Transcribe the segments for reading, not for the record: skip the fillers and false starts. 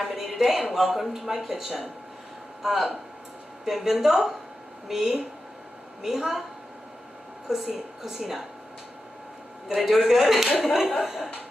I'm Anita Day and welcome to my kitchen. Benvindo, mija, cocina. Did I do it good?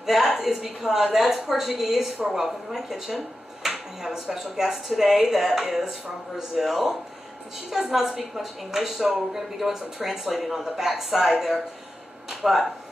That is because that's Portuguese for welcome to my kitchen. I have a special guest today that is from Brazil. And she does not speak much English, so we're going to be doing some translating on the back side there.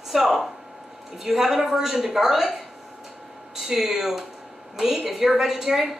So, if you have an aversion to garlic, to meat, if you're a vegetarian,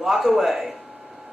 walk away,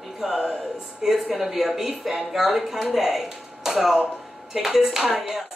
because it's going to be a beef and garlic kind of day. So take this time, yeah.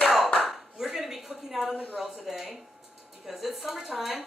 So we're going to be cooking out on the grill today because it's summertime,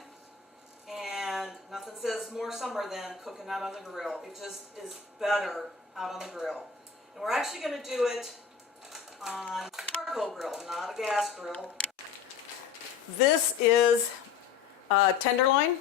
and nothing says more summer than cooking out on the grill. It just is better out on the grill. And we're actually going to do it on a charcoal grill, not a gas grill. This is tenderloin,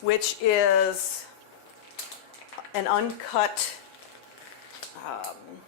which is an uncut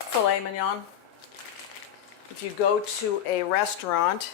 filet mignon. If you go to a restaurant,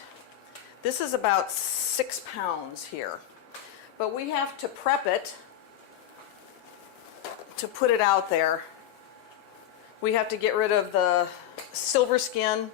this is about 6 pounds here. But we have to prep it to put it out there. We have to get rid of the silver skin.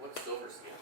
What's silver skin?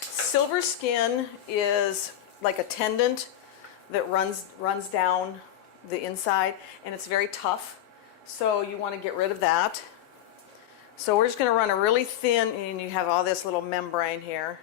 Silver skin is like a tendon that runs down the inside, and it's very tough. So you want to get rid of that. So we're just going to run a really thin, and you have all this little membrane here.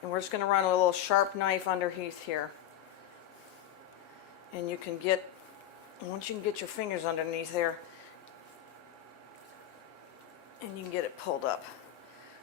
And we're just going to run a little sharp knife underneath here. And you can get, once you can get your fingers underneath there, and you can get it pulled up.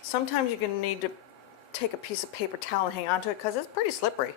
Sometimes you're going to need to take a piece of paper towel and hang onto it because it's pretty slippery.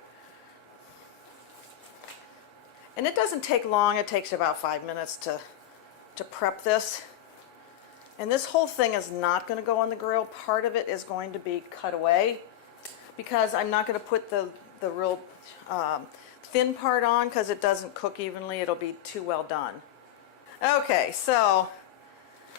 And it doesn't take long. It takes about 5 minutes to prep this. And this whole thing is not going to go on the grill. Part of it is going to be cut away because I'm not going to put the real thin part on because it doesn't cook evenly. It'll be too well done. Okay, so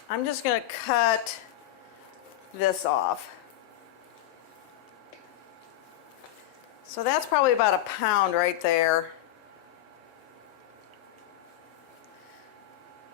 I'm just going to cut this off. So that's probably about 1 pound right there.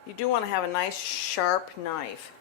You do want to have a nice sharp knife.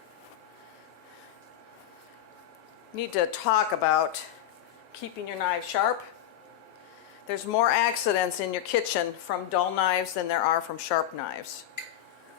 You need to talk about keeping your knife sharp. There's more accidents in your kitchen from dull knives than there are from sharp knives.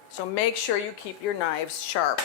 So make sure you keep your knives sharp.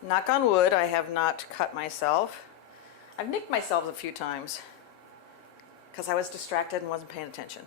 Knock on wood, I have not cut myself. I've nicked myself a few times because I was distracted and wasn't paying attention.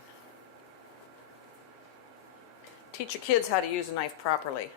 Teach your kids how to use a knife properly.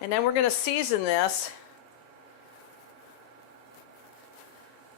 And then we're going to season this.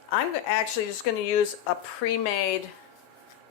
I'm actually just going to use a pre-made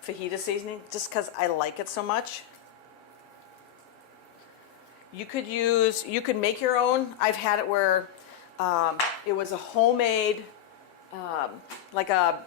fajita seasoning just because I like it so much. You could make your own. I've had it where it was a homemade, like a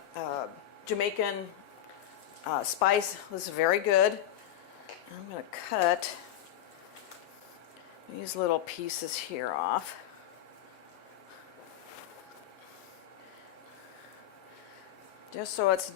Jamaican spice. It was very good. I'm going to cut these little pieces here off. Just so it's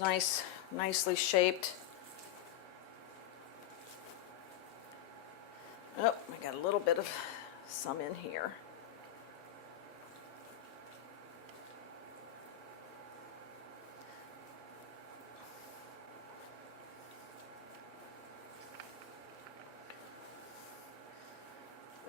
nicely shaped. Oh, I got a little bit of some in here.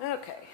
Okay.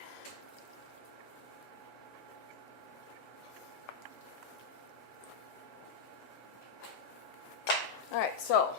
All right, so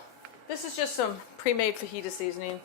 this is just some pre-made fajita seasoning.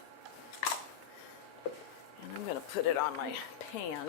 And I'm going to put it on my pan.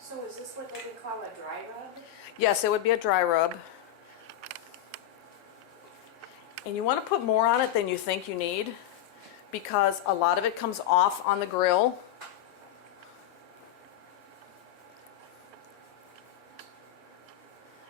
So is this what they would call a dry rub? Yes, it would be a dry rub. And you want to put more on it than you think you need, because a lot of it comes off on the grill.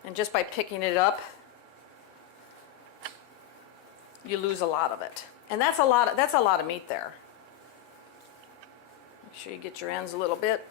And just by picking it up, you lose a lot of it. And that's a lot of meat there. Make sure you get your ends a little bit.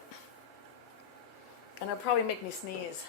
And it'll probably make me sneeze.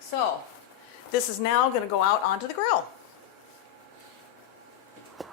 So, this is now going to go out onto the grill.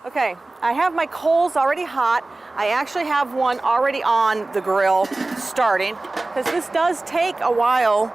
Okay, I have my coals already hot. I actually have one already on the grill starting, because this does take a while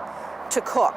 to cook.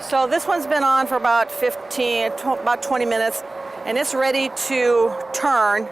So this one's been on for about 20 minutes, and it's ready to turn.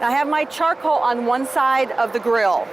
Now I have my charcoal on one side of the grill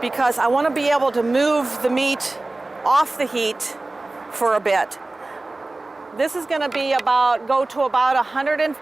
because I want to be able to move the meat off the heat for a bit. This is going to be go to about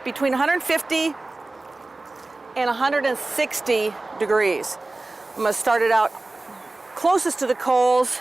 between 150 and 160 degrees. I'm going to start it out closest to the coals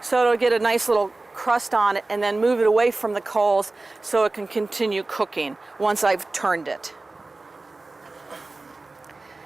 so it'll get a nice little crust on it, and then move it away from the coals so it can continue cooking once I've turned it.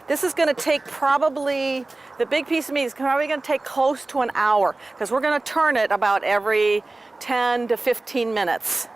This is going to take probably, the big piece of meat is probably going to take close to an hour, because we're going to turn it about every 10 to 15 minutes.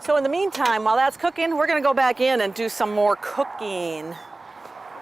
So in the meantime, while that's cooking, we're going to go back in and do some more cooking.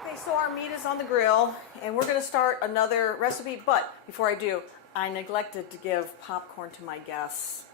Okay, so our meat is on the grill, and we're going to start another recipe, but before I do, I neglected to give popcorn to my guests.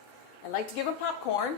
I like to give them popcorn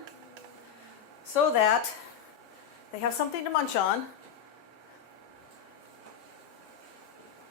so that they have something to munch on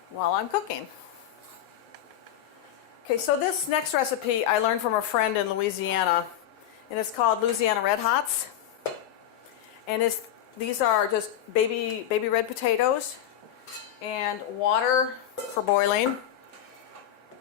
while I'm cooking. Okay, so this next recipe I learned from a friend in Louisiana, and it's called Louisiana Red Hots. And these are just baby red potatoes and water for boiling.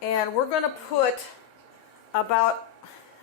And we're going to put about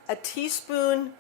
a teaspoon,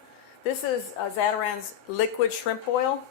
this is Zatarain's liquid shrimp oil,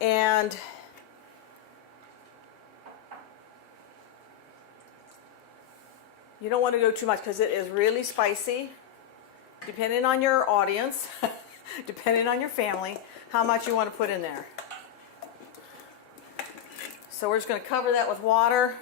and you don't want to go too much because it is really spicy, depending on your audience, depending on your family, how much you want to put in there. So we're just going to cover that with water.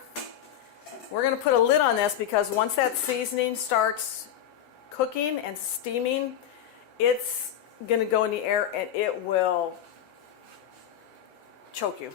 We're going to put a lid on this because once that seasoning starts cooking and steaming, it's going to go in the air and it will choke you.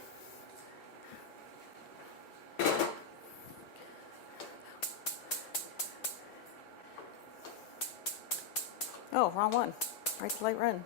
Oh, wrong one. Right to light run.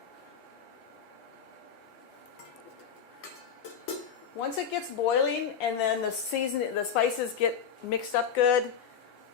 Once it gets boiling and then the spices get mixed up good,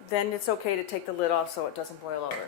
then it's okay to take the lid off so it doesn't boil over.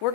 We're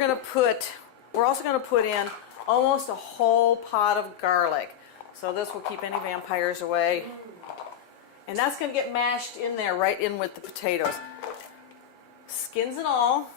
also going to put in almost a whole pot of garlic. So this will keep any vampires away. And that's going to get mashed in there, right in with the potatoes. Skins and all.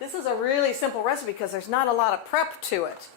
This is a really simple recipe because there's not a lot of prep to it.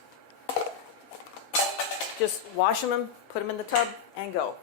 Just wash them, put them in the tub, and go.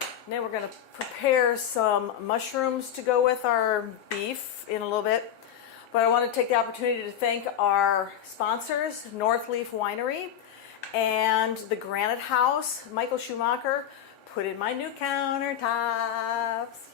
And then we're going to prepare some mushrooms to go with our beef in a little bit. But I want to take the opportunity to thank our sponsors, Northleaf Winery and the Granite House. Michael Schumacher put in my new countertops.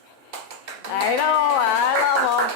I know, I love them.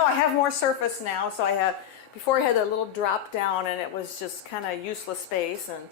I have more surface now, so before I had that little drop down and it was just kind of useless space, and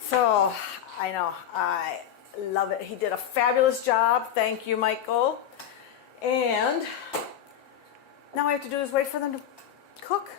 so I know, I love it. He did a fabulous job. Thank you, Michael. And now all I have to do is wait for them to cook,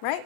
right?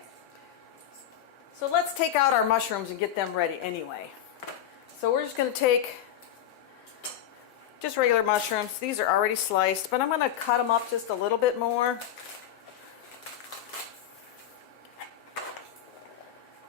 So let's take out our mushrooms and get them ready anyway. So we're just going to take just regular mushrooms. These are already sliced, but I'm going to cut them up just a little bit more.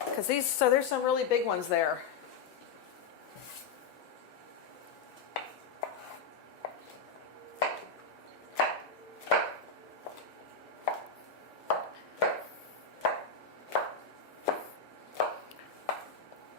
Because there's some really big ones there.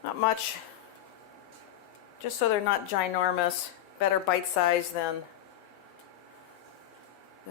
Not much, just so they're not ginormous. Better bite size than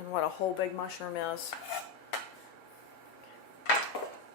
what a whole big mushroom is.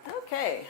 Okay.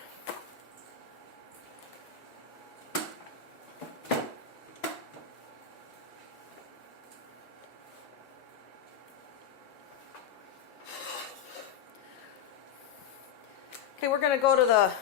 Okay, we're going to go to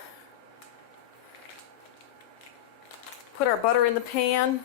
put our butter in the pan.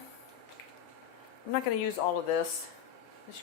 I'm not going to use all of this. I'm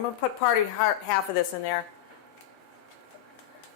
going to put half of this in there.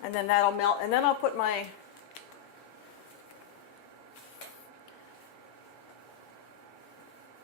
And then that'll melt. And then I'll put my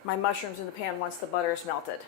mushrooms in the pan once the butter is melted.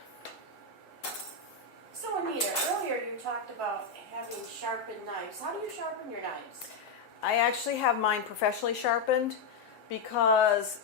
So Anita, earlier you talked about having sharpened knives. How do you sharpen your knives? I actually have mine professionally sharpened because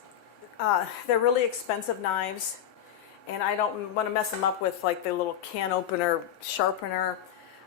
they're really expensive knives, and I don't want to mess them up with like the little can opener sharpener.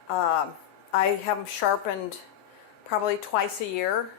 I have them sharpened probably twice a year.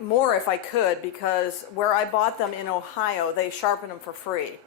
More if I could, because where I bought them in Ohio, they sharpen them for free.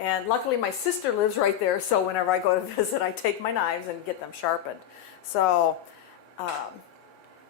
And luckily my sister lives right there, so whenever I go to visit, I take my knives and get them sharpened. So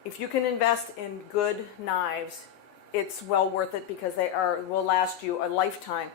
if you can invest in good knives, it's well worth it because they will last you a lifetime.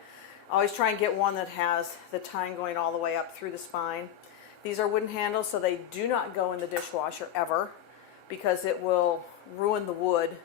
Always try and get one that has the tine going all the way up through the spine. These are wooden handles, so they do not go in the dishwasher ever because it will ruin the wood.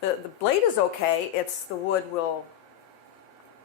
The blade is okay, it's the wood will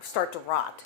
start to rot.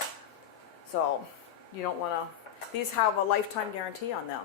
So you don't want to. These have a lifetime guarantee on them,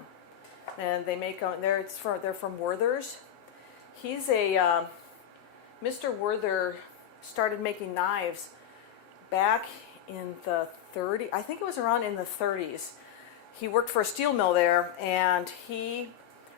and they make them. They're from Werther's. He's a Mr. Werther started making knives back in the 30s. I think it was around in the 30s. He worked for a steel mill there, and he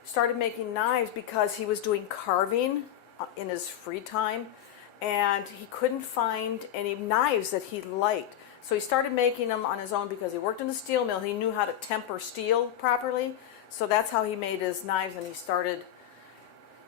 started making knives because he was doing carving in his free time, and he couldn't find any knives that he liked. So he started making them on his own because he worked in the steel mill. He knew how to temper steel properly. So that's how he made his knives, and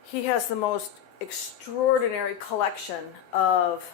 he has the most extraordinary collection of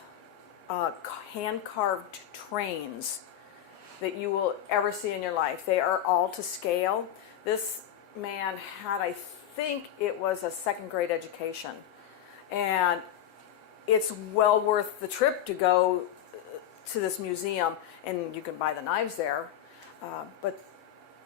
hand-carved trains that you will ever see in your life. They are all to scale. This man had, I think it was a second-grade education. And it's well worth the trip to go to this museum, and you can buy the knives there. But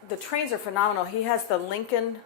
the trains are phenomenal. He has the Lincoln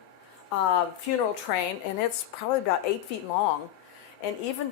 funeral train, and it's probably about 8 feet long. And even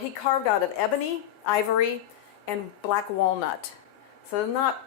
he carved out of ebony, ivory, and black walnut. So they're not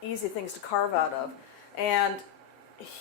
easy things to carve out of. And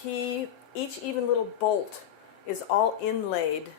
each even little bolt is all inlaid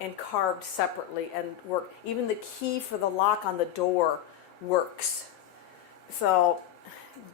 and carved separately and work. Even the key for the lock on the door works. So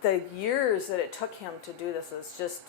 the years that it took him to do this is just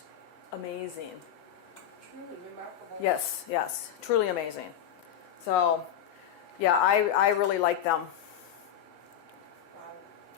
amazing. Truly remarkable. Yes, truly amazing. So yeah, I really like them. Wow.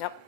Yep.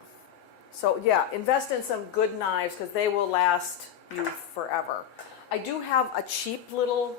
So yeah, invest in some good knives because they will last you forever. I do have a cheap little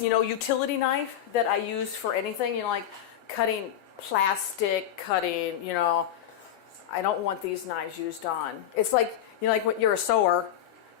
utility knife that I use for anything, like cutting plastic, I don't want these knives used on. It's like, like when you're a sewer,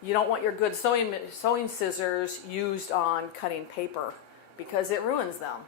you don't want your good sewing scissors used on cutting paper because it ruins them.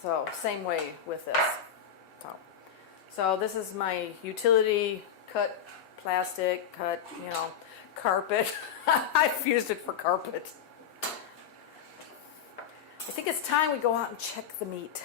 So same way with this. So this is my utility cut plastic, carpet. I've used it for carpet. I think it's time we go out and check the meat.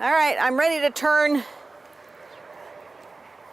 All right, I'm ready to turn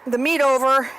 the meat over.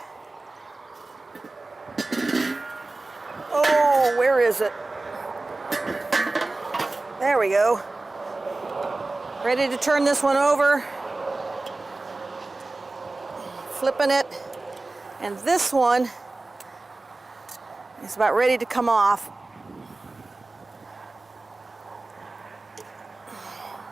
Oh, where is it? There we go. Ready to turn this one over. Flipping it. And this one is about ready to come off.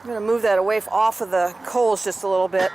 I'm going to move that away off of the coals just a little bit.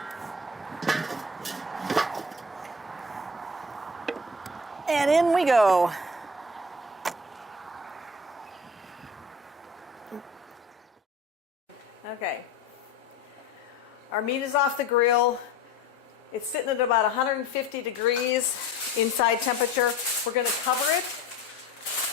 And in we go. Okay. Our meat is off the grill. It's sitting at about 150 degrees inside temperature. We're going to cover it,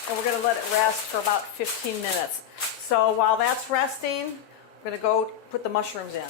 and we're going to let it rest for about 15 minutes. So while that's resting, we're going to go put the mushrooms in.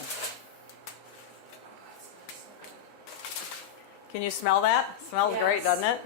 Can you smell that? Smells Yes. great, doesn't it?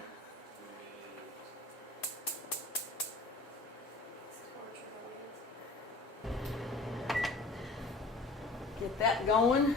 Get that going.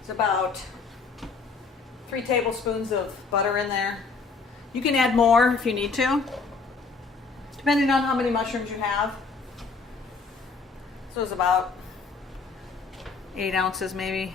It's about 3 tablespoons of butter in there. You can add more if you need to, depending on how many mushrooms you have. So it's about 8 ounces maybe.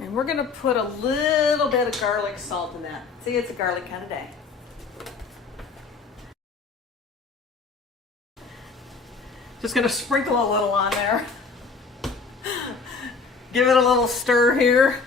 And we're gonna put a little bit of garlic salt in that. See, it's a garlic kind of day. Just gonna sprinkle a little on there. Give it a little stir here.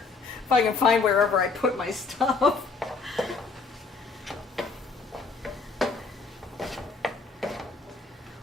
If I can find wherever I put my stuff.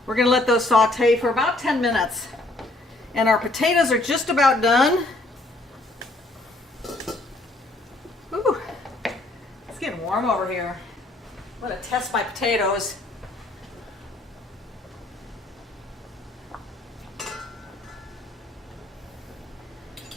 We're gonna let those saute for about 10 minutes. And our potatoes are just about done. Ooh, it's getting warm over here. I'm gonna test my potatoes.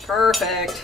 Perfect.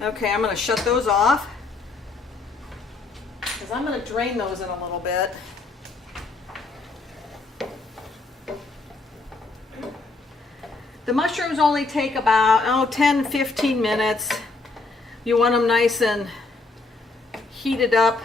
Okay, I'm gonna shut those off because I'm gonna drain those in a little bit. The mushrooms only take about 10-15 minutes. You want them nice and heated up.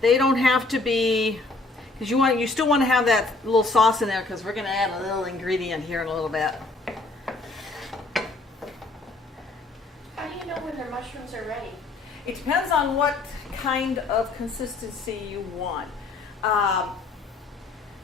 They don't have to be, because you still want to have that little sauce in there, because we're going to add a little ingredient here in a little bit. How do you know when their mushrooms are ready? It depends on what kind of consistency you want.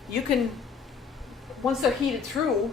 You can, once they're heated through,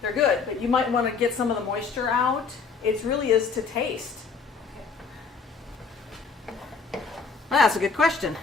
they're good, but you might want to get some of the moisture out. It really is to taste. Well, that's a good question.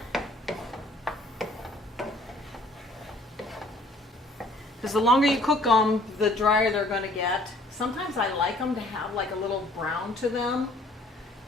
Because the longer you cook them, the drier they're going to get. Sometimes I like them to have like a little brown to them.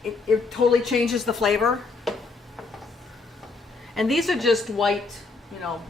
It totally changes the flavor. And these are just white,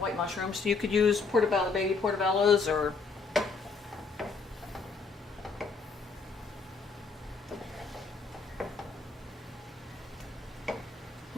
white mushrooms. You could use portobello, baby portobellos, or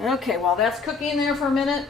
okay, while that's cooking there for a minute,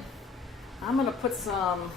I'm going to put some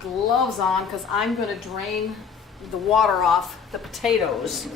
gloves on because I'm going to drain the water off the potatoes.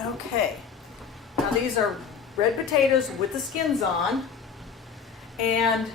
Okay, now these are red potatoes with the skins on and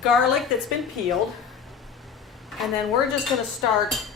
garlic that's been peeled, and then we're just going to start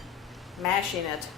mashing it.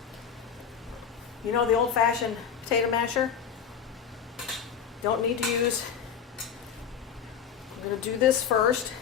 You know the old-fashioned potato masher? Don't need to use. I'm going to do this first.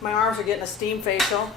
My arms are getting a steam facial.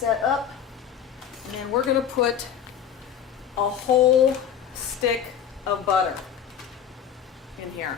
That up, and then we're going to put a whole stick of butter in here.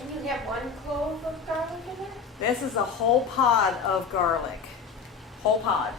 And you have 1 clove of garlic in there? This is a whole pod of garlic. Whole pod.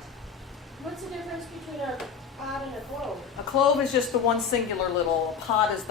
What's the difference between a pod and a clove? A clove is just the one singular little. A pod is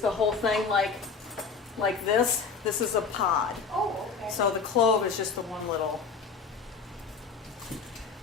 the whole thing, like this. This is a pod. Oh, okay. So the clove is just the one little.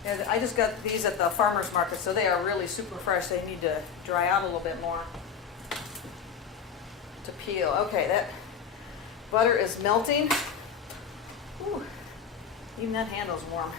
And I just got these at the farmer's market, so they are really super fresh. They need to dry out a little bit more to peel. Okay, that butter is melting. Ooh, even that handle's warm.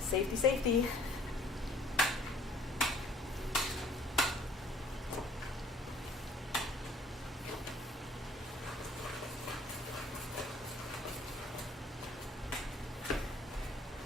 Safety, safety.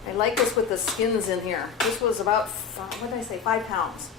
I like this with the skins in here. This was about, what did I say, 5 pounds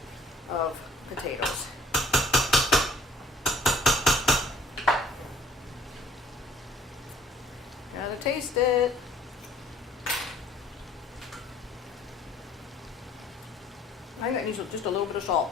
of potatoes. Gotta taste it. I got used with just a little bit of salt.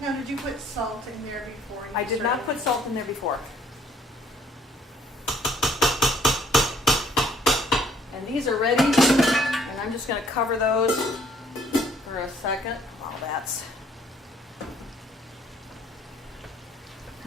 Now, did you put salt in there before? I did not put salt in there before. And these are ready, and I'm just going to cover those for a second while that's...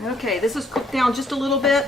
Okay, this is cooked down just a little bit.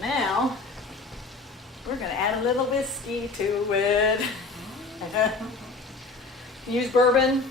Now, we're going to add a little whiskey to it. Use bourbon.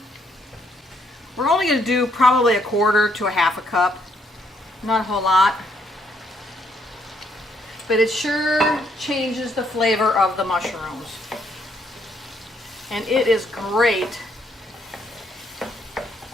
We're only going to do probably 1/4 to 1/2 cup. Not a whole lot. But it sure changes the flavor of the mushrooms. And it is great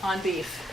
on beef.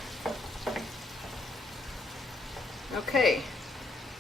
Okay,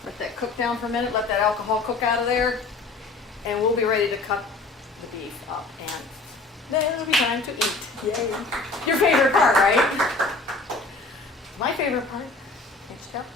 let that cook down for a minute, let that alcohol cook out of there, and we'll be ready to cut the beef up, and then it'll be time to eat. Yay. Your favorite part, right? My favorite part. Thanks, Jeff.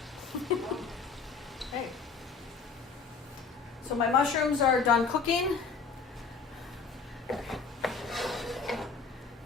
Hey. So my mushrooms are done cooking,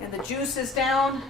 and the juice is down.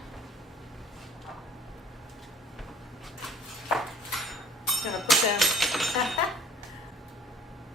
Gonna put them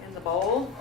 in the bowl.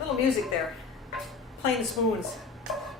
Little music there, playing the spoons,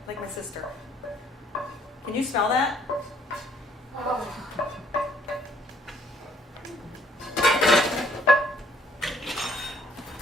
like my sister. Can you smell that? Oh.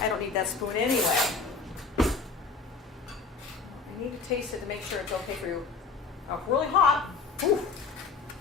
I don't need that spoon anyway. I need to taste it to make sure it's okay for you. Oh, really hot. Ooh.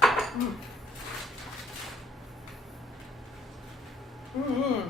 Mm. Mmm.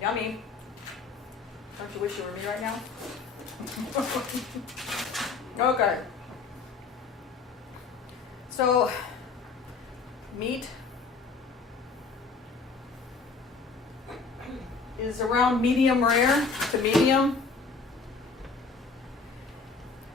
Yummy. Don't you wish you were me right now? Okay. So, meat is around medium rare to medium.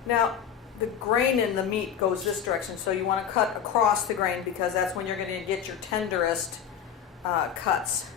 Now, the grain in the meat goes this direction, so you want to cut across the grain because that's when you're going to get your tenderest cuts.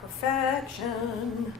Perfection.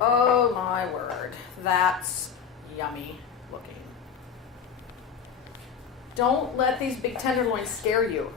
Oh my word, that's yummy looking. Don't let these big tenderloins scare you.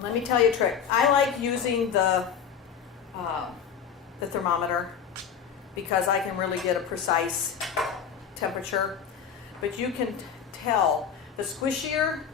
Let me tell you a trick. I like using the thermometer because I can really get a precise temperature. But you can tell the squishier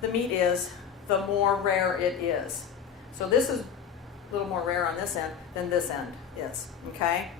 the meat is, the more rare it is. So this is a little more rare on this end than this end is, okay?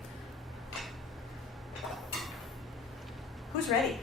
Who's ready?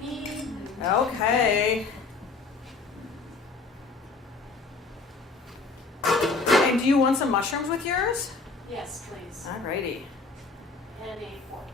Me. Okay. And do you want some mushrooms with yours? Yes, please. Alrighty. And a fork.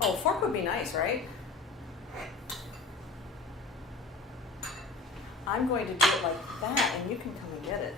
Oh, a fork would be nice, right? I'm going to do it like that, and you can come and get it.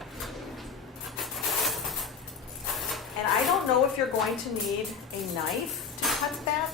And I don't know if you're going to need a knife to cut that,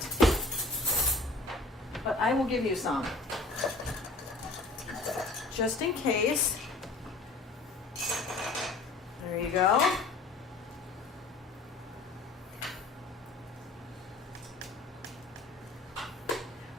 but I will give you some. Just in case. There you go.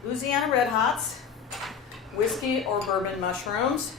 Louisiana Red Hots, whiskey or bourbon mushrooms,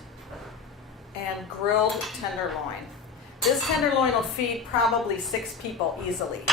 and grilled tenderloin. This tenderloin will feed probably 6 people easily.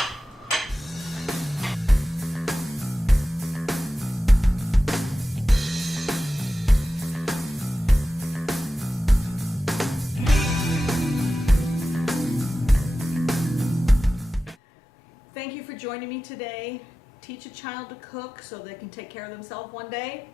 Thank you for joining me today. Teach a child to cook so they can take care of themselves one day.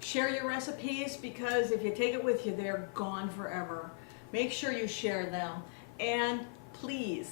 Share your recipes because if you take it with you, they're gone forever. Make sure you share them. And please,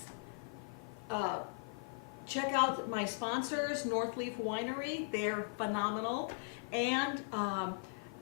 check out my sponsors, Northleaf Winery. They're phenomenal. And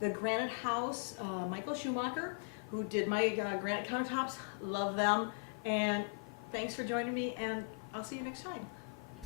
the Granite House, Michael Schumacher, who did my granite countertops. Love them. And thanks for joining me, and I'll see you next time.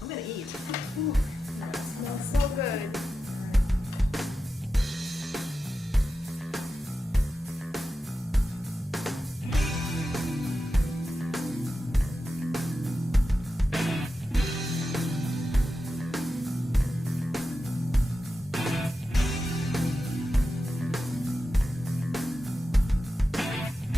I'm gonna eat. Ooh, that smells so good.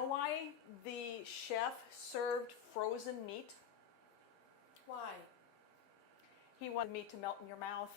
know why the chef served frozen meat? Why? He wanted meat to melt in your mouth.